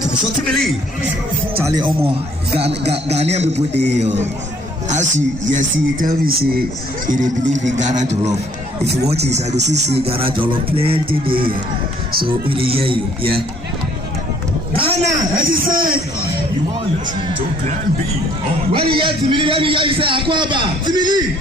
So Timi, Charlie Omo, Ghanaian people they as you see, tell me say they believe in Ghana Jollof. If you watch this, I go see Ghana Jollof plenty there. So we hear you, yeah. Ghana, as you say. You are listening to Plan B. When you hear Timi, when you hear you say Akwaba, Timi.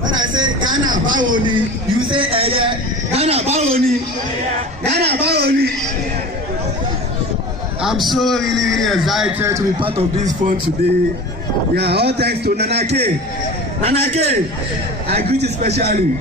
When I say Ghana Bawoni, you say Ghana Bawoni. I'm so really excited to be part of this fun today. Yeah, all thanks to Nana K. I greet you specially.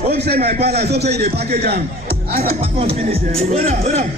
Hope say my balance, hope say the package am. As I perform finish here. Hold on.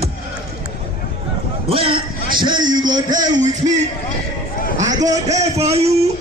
Well, say you go there with me. I go there for you.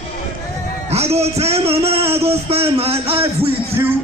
I go tell mama, I go spend my life with you.